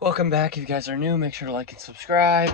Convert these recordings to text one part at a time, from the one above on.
Welcome back. If you guys are new, make sure to like and subscribe.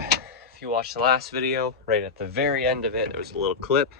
If you watched the last video, right at the very end of it, there was a little clip.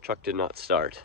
Truck did not start.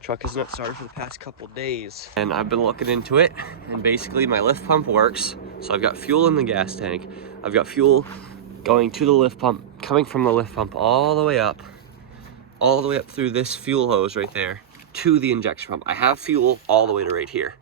Truck has not started for the past couple days. And I've been looking into it, and basically my lift pump works. So I've got fuel in the gas tank. I've got fuel going to the lift pump, coming from the lift pump all the way up through this fuel hose right there to the injection pump. I have fuel all the way to right here.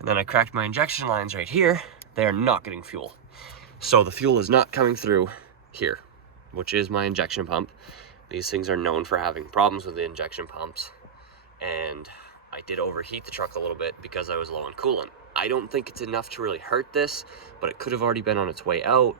And then I cracked my injection lines right here. They are not getting fuel. So the fuel is not coming through here, which is my injection pump. These things are known for having problems with the injection pumps. And I did overheat the truck a little bit because I was low on coolant. I don't think it's enough to really hurt this, but it could have already been on its way out.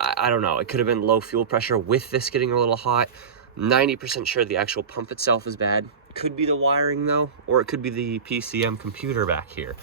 I don't know, it could have been low fuel pressure with this getting a little hot. 90% sure the actual pump itself is bad. Could be the wiring though, or it could be the PCM computer back here.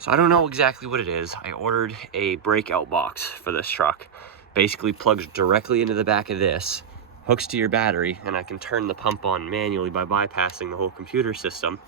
So I don't know exactly what it is. I ordered a breakout box for this truck. Basically plugs directly into the back of this, hooks to your battery, and I can turn the pump on manually by bypassing the whole computer system.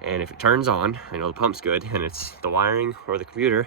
And if it turns on, I know the pump's good, and it's the wiring or the computer.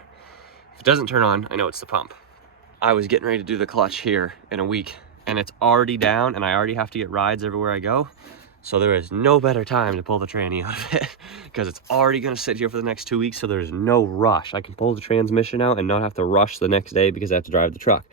If it doesn't turn on, I know it's the pump. I was getting ready to do the clutch here in a week, and it's already down, and I already have to get rides everywhere I go. So there is no better time to pull the tranny out of it because it's already gonna sit here for the next 2 weeks, so there's no rush. I can pull the transmission out and not have to rush the next day because I have to drive the truck.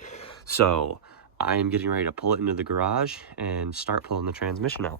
So I am getting ready to pull it into the garage and start pulling the transmission out.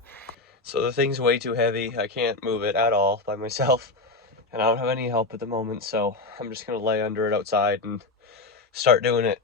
So the thing's way too heavy. I can't move it at all by myself, and I don't have any help at the moment, so I'm just gonna lay under it outside and start doing it.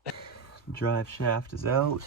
Drive shaft is out,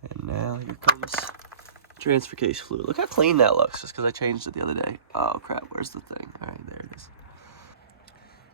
and now here comes transfer case fluid. Look how clean that looks, just because I changed it the other day. Oh crap, where's the thing? All right, there it is.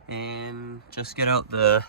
And just get out the,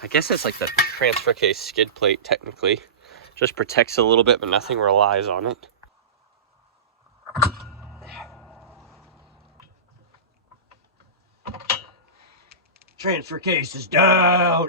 I guess it's like the transfer case skid plate technically. Just protects it a little bit, but nothing relies on it. Transfer case is down.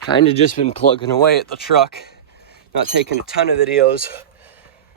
Kind of just been plugging away at the truck. Not taking a ton of videos.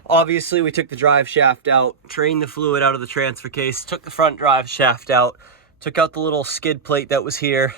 Obviously, we took the drive shaft out, drained the fluid out of the transfer case, took the front drive shaft out, took out the little skid plate that was here,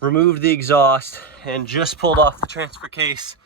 removed the exhaust, and just pulled off the transfer case.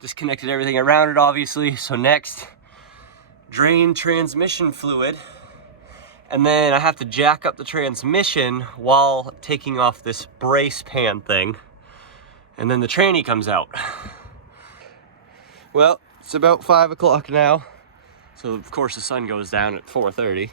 Disconnected everything around it, obviously. So next, drain transmission fluid. And then I have to jack up the transmission while taking off this brace pan thing. And then the tranny comes out. Well, it's about 5 o'clock now. So of course the sun goes down at 4:30.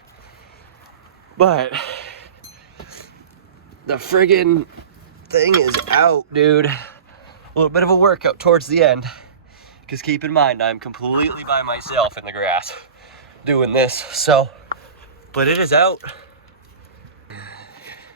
But the friggin' thing is out, dude. A little bit of a workout towards the end. Because keep in mind, I'm completely by myself in the grass doing this. So, but it is out.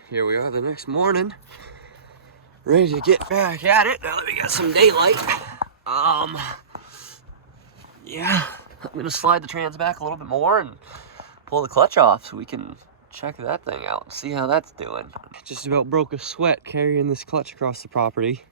Here we are the next morning. Ready to get back at it now that we got some daylight. Yeah, I'm gonna slide the trans back a little bit more and pull the clutch off so we can check that thing out and see how that's doing. Just about broke a sweat carrying this clutch across the property.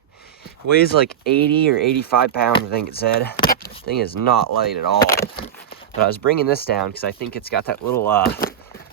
Weighs like 80 or 85 pounds, I think it said. Thing is not light at all. But I was bringing this down because I think it's got that little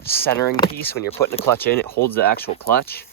centering piece when you're putting the clutch in. It holds the actual clutch.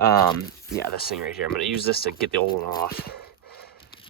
Yeah, this thing right here. I'm gonna use this to get the old one off.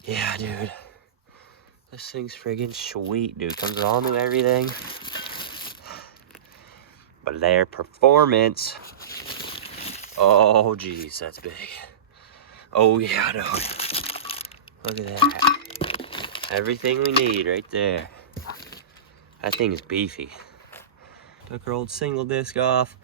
Yeah, dude. This thing's friggin' sweet, dude. Comes with all new everything. Valair performance. Oh, geez, that's big. Oh, yeah, dude. Look at that. Everything we need right there. That thing is beefy. Took our old single disc off.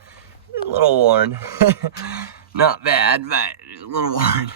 A little worn. Not bad, but a little worn.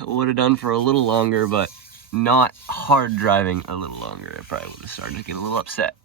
Would have done for a little longer, but not hard driving a little longer. I probably would have started to get a little upset.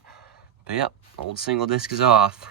But yep, old single disc is off.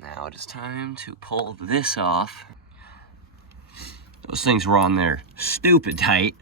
Now it is time to pull this off. Those things were on there stupid tight.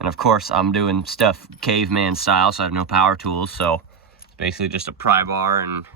And of course, I'm doing stuff caveman style, so I have no power tools. So it's basically just a pry bar and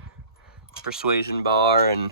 persuasion bar and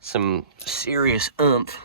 some serious oomph.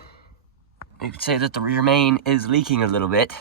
You could say that the rear main is leaking a little bit.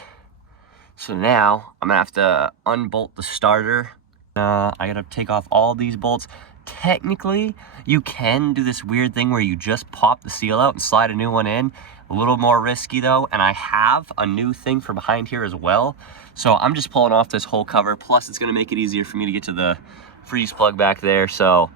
So now I'm gonna have to unbolt the starter. I gotta take off all these bolts, technically, you can do this weird thing where you just pop the seal out and slide a new one in. A little more risky though, and I have a new thing for behind here as well. So I'm just pulling off this whole cover, plus it's gonna make it easier for me to get to the freeze plug back there. So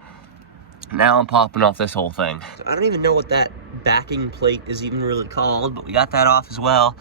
now I'm popping off this whole thing. So I don't even know what that backing plate is even really called, but we got that off as well.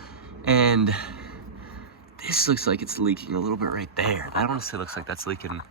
And this looks like it's leaking a little bit right there. That honestly looks like that's leaking a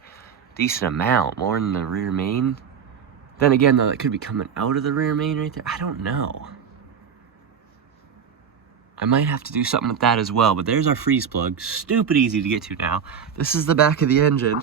decent amount, more in the rear main. Then again though, it could be coming out of the rear main right there. I don't know. I might have to do something with that as well, but there's our freeze plug. Stupid easy to get to now. This is the back of the engine.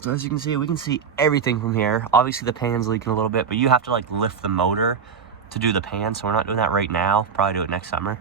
So as you can see, we can see everything from here. Obviously the pan's leaking a little bit, but you have to like lift the motor to do the pan, so we're not doing that right now. Probably do it next summer.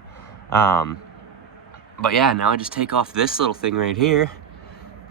But yeah, now I just take off this little thing right here,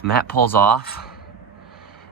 and that pulls off.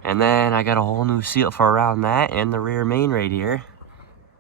And then I got a whole new seal for around that and the rear main right here.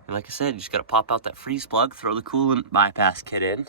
And like I said, you just gotta pop out that freeze plug, throw the coolant bypass kit in,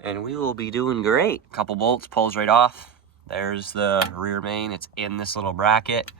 and we will be doing great. Couple bolts, pulls right off. There's the rear main, it's in this little bracket.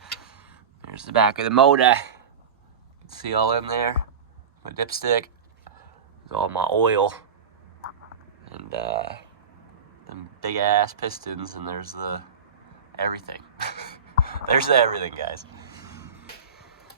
There's the back of the motor. You can see all in there. My dipstick, there's all my oil. And them big ass pistons, and there's the everything. There's the everything, guys.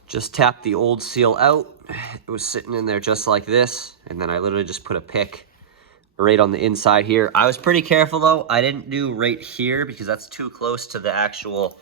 Just tapped the old seal out. It was sitting in there just like this, and then I literally just put a pick right on the inside here. I was pretty careful though. I didn't do right here because that's too close to the actual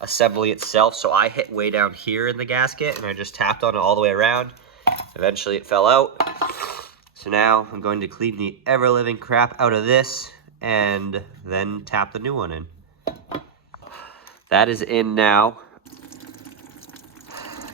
assembly itself, so I hit way down here in the gasket, and I just tapped on it all the way around. Eventually it fell out. So now I'm going to clean the ever-living crap out of this and then tap the new one in. That is in now.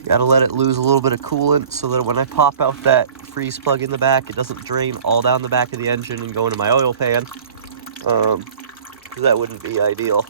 Gotta let it lose a little bit of coolant so that when I pop out that freeze plug in the back, it doesn't drain all down the back of the engine and go into my oil pan. That wouldn't be ideal.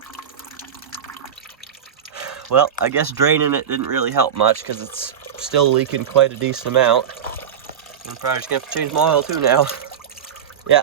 Well, I guess draining it didn't really help much because it's still leaking quite a decent amount. I'm probably just gonna have to change my oil too now. Yeah,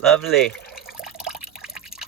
lovely.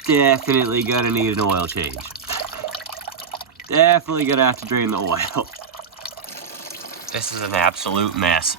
Definitely gonna need an oil change. Definitely gonna have to drain the oil. This is an absolute mess.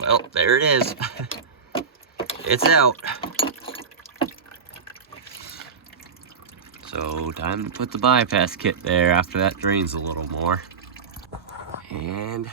Well, there it is. It's out. So time to put the bypass kit there after that drains a little more. And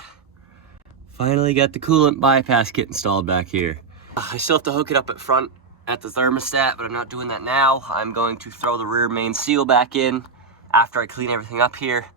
finally got the coolant bypass kit installed back here. I still have to hook it up at front at the thermostat, but I'm not doing that now. I'm going to throw the rear main seal back in after I clean everything up here,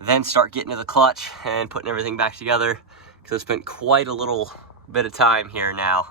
then start getting to the clutch and putting everything back together, because I spent quite a little bit of time here now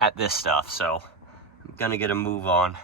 at this stuff, so I'm gonna get a move on.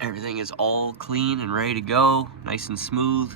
Everything is all clean and ready to go, nice and smooth.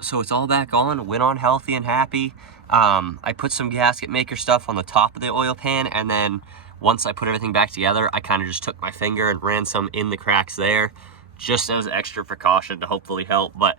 So it's all back on, went on healthy and happy. I put some gasket maker stuff on the top of the oil pan, and then once I put everything back together, I kind of just took my finger and ran some in the cracks there, just as extra precaution to hopefully help. But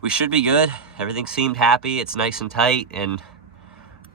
we should be good. Everything seemed happy. It's nice and tight, and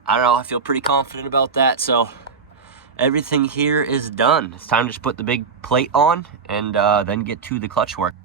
I don't know, I feel pretty confident about that. So everything here is done. It's time to just put the big plate on and then get to the clutch work.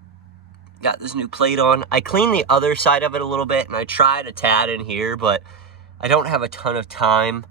Got this new plate on. I cleaned the other side of it a little bit, and I tried a tad in here, but I don't have a ton of time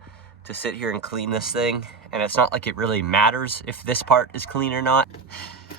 to sit here and clean this thing, and it's not like it really matters if this part is clean or not.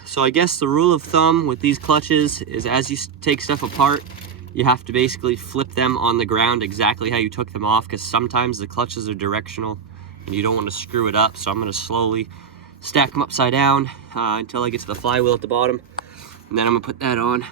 So I guess the rule of thumb with these clutches is as you take stuff apart, you have to basically flip them on the ground exactly how you took them off, because sometimes the clutches are directional and you don't want to screw it up. So I'm going to slowly stack them upside down until I get to the flywheel at the bottom, and then I'm going to put that on.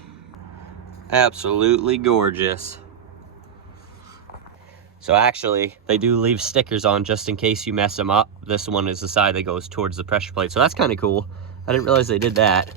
Absolutely gorgeous. So actually, they do leave stickers on just in case you mess them up. This one is the side that goes towards the pressure plate, so that's kind of cool. I didn't realize they did that.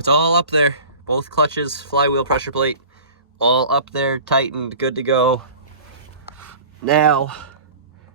It's all up there. Both clutches, flywheel, pressure plate, all up there, tightened, good to go. Now,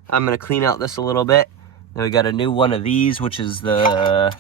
I'm gonna clean out this a little bit. Then we got a new one of these, which is the,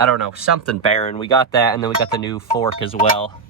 I don't know, something Baron. We got that, and then we got the new fork as well.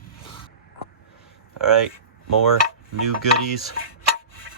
All right, more new goodies.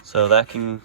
So I can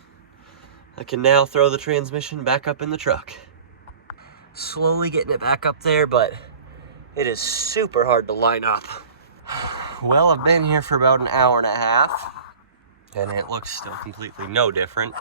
now throw the transmission back up in the truck. Slowly getting it back up there, but it is super hard to line up. Well, I've been here for about an hour and a half, and it looks still completely no different.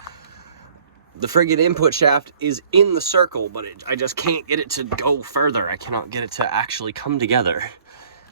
The friggin' input shaft is in the circle, but I just can't get it to go further. I cannot get it to actually come together.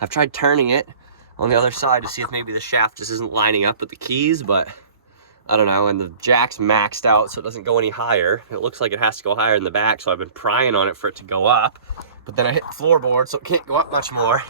I've tried turning it on the other side to see if maybe the shaft just isn't lining up with the keys, but I don't know. And the jack's maxed out, so it doesn't go any higher. It looks like it has to go higher in the back, so I've been prying on it for it to go up. But then I hit the floorboard, so it can't go up much more.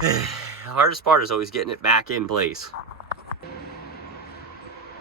The hardest part is always getting it back in place.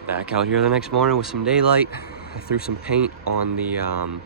Back out here the next morning with some daylight. I threw some paint on the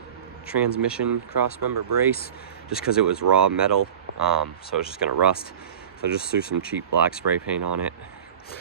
transmission crossmember brace just because it was raw metal, so it was just gonna rust. So I just threw some cheap black spray paint on it.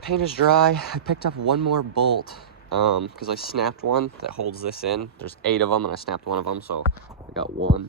Paint is dry. I picked up one more bolt because I snapped one that holds this in. There's 8 of them and I snapped one of them, so I got one.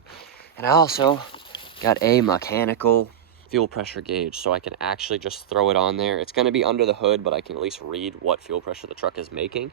And I also got a mechanical fuel pressure gauge, so I can actually just throw it on there. It's gonna be under the hood, but I can at least read what fuel pressure the truck is making.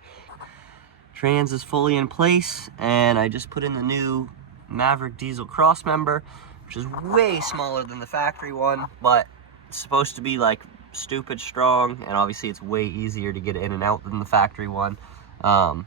Trans is fully in place, and I just put in the new Maverick diesel crossmember, which is way smaller than the factory one, but it's supposed to be like stupid strong, and obviously it's way easier to get in and out than the factory one. I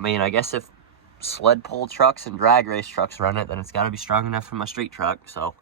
mean, I guess if sled pull trucks and drag race trucks run it, then it's got to be strong enough for my street truck. So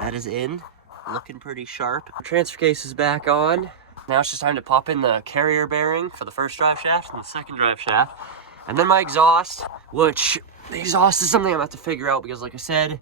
that is in, looking pretty sharp. The transfer case is back on. Now it's just time to pop in the carrier bearing for the first drive shaft and the second drive shaft. And then my exhaust, which the exhaust is something I'm going to have to figure out because like I said,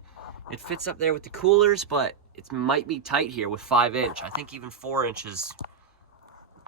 it fits up there with the coolers, but it might be tight here with 5-inch. I think even 4-inch is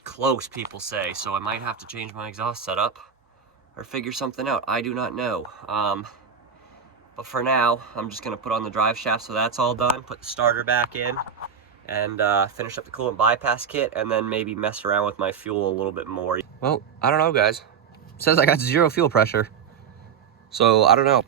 close, people say. So I might have to change my exhaust setup or figure something out. I do not know. But for now, I'm just gonna put on the drive shaft so that's all done, put the starter back in, and finish up the coolant bypass kit, and then maybe mess around with my fuel a little bit more. Well, I don't know, guys. It says I got 0 fuel pressure. So, I don't know.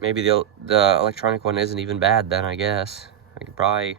Maybe the electronic one isn't even bad then, I guess. I could probably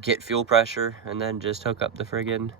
get fuel pressure and then just hook up the friggin'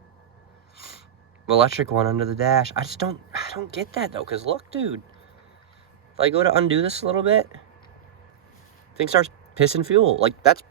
electric one under the dash. I don't get that though, because look, dude. If I go to undo this a little bit, thing starts pissing fuel. Like, that's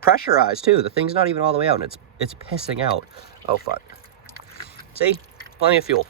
pressurized too. The thing's not even all the way out, and it's pissing out. Oh fuck. See? Plenty of fuel.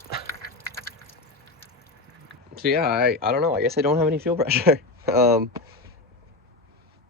So yeah, I don't know. I guess I don't have any fuel pressure.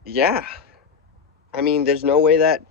Yeah. I mean, there's no way that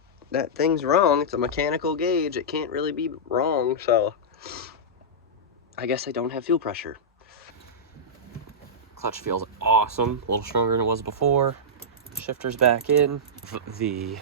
thing's wrong. It's a mechanical gauge. It can't really be wrong, so I guess I don't have fuel pressure. Clutch feels awesome, a little stronger than it was before. Shifter's back in. The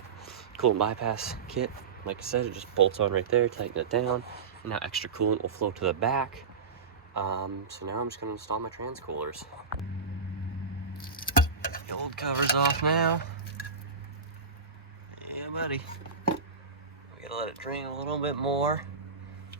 coolant bypass kit, like I said, it just bolts on right there, tighten it down, and now extra coolant will flow to the back. So now I'm just gonna install my trans coolers. The old cover's off now. Yeah, buddy. We gotta let it drain a little bit more.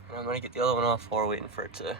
And I'm gonna get the other one off for waiting for it to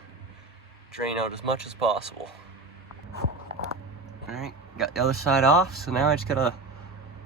drain out as much as possible. Alright, got the other side off, so now I just gotta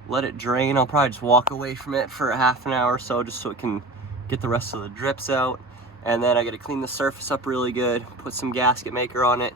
let it drain. I'll probably just walk away from it for a half an hour or so, just so it can get the rest of the drips out. And then I gotta clean the surface up really good, put some gasket maker on it,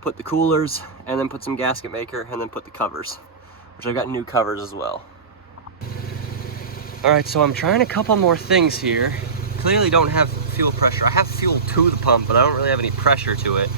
put the coolers, and then put some gasket maker, and then put the covers, which I've got new covers as well. Alright, so I'm trying a couple more things here. Clearly don't have fuel pressure. I have fuel to the pump, but I don't really have any pressure to it.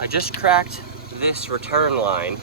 I just cracked this return line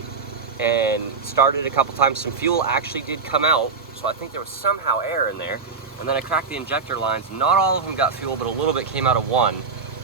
and started a couple times. Some fuel actually did come out, so I think there was somehow air in there. And then I cracked the injector lines. Not all of them got fuel, but a little bit came out of one.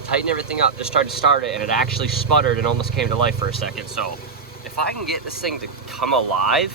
Tightened everything up, just tried to start it, and it actually sputtered and almost came to life for a second. So if I can get this thing to come alive,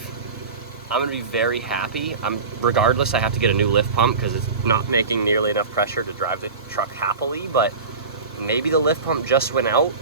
I'm gonna be very happy. Regardless, I have to get a new lift pump because it's not making nearly enough pressure to drive the truck happily, but maybe the lift pump just went out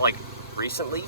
like recently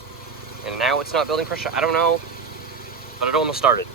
and now it's not building pressure. I don't know, but it almost started.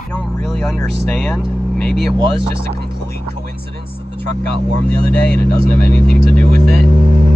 I don't really really understand. Maybe it was just a complete coincidence that the truck got warm the other day and it doesn't have anything to do with it.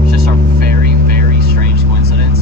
It's just a very, very strange coincidence.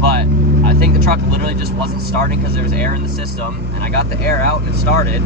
But I think the truck literally just wasn't starting because there was air in the system, and I got the air out and it started.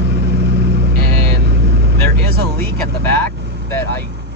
And there is a leak at the back that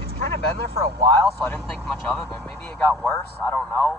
it's kind of been there for a while, so I didn't think much of it, but maybe it got worse, I don't know.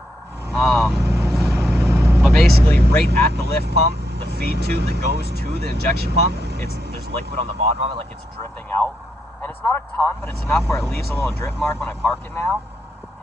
But basically, right at the lift pump, the feed tube that goes to the injection pump, there's liquid on the bottom of it, like it's dripping out. And it's not a ton, but it's enough where it leaves a little drip mark when I park it now.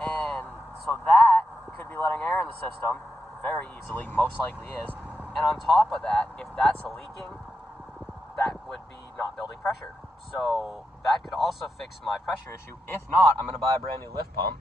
And so that could be letting air in the system very easily, most likely is. And on top of that, if that's leaking, that would be not building pressure. So that could also fix my pressure issue. If not, I'm gonna buy a brand new lift pump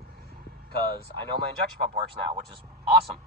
because I know my injection pump works now, which is awesome.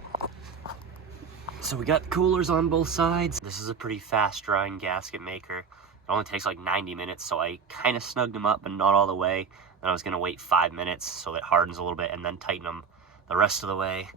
So we got coolers on both sides. This is a pretty fast drying gasket maker. It only takes like 90 minutes, so I kind of snugged them up, but not all the way. Then I was gonna wait 5 minutes so it hardens a little bit and then tighten them the rest of the way.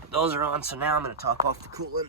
But those are on, so now I'm gonna top off the coolant.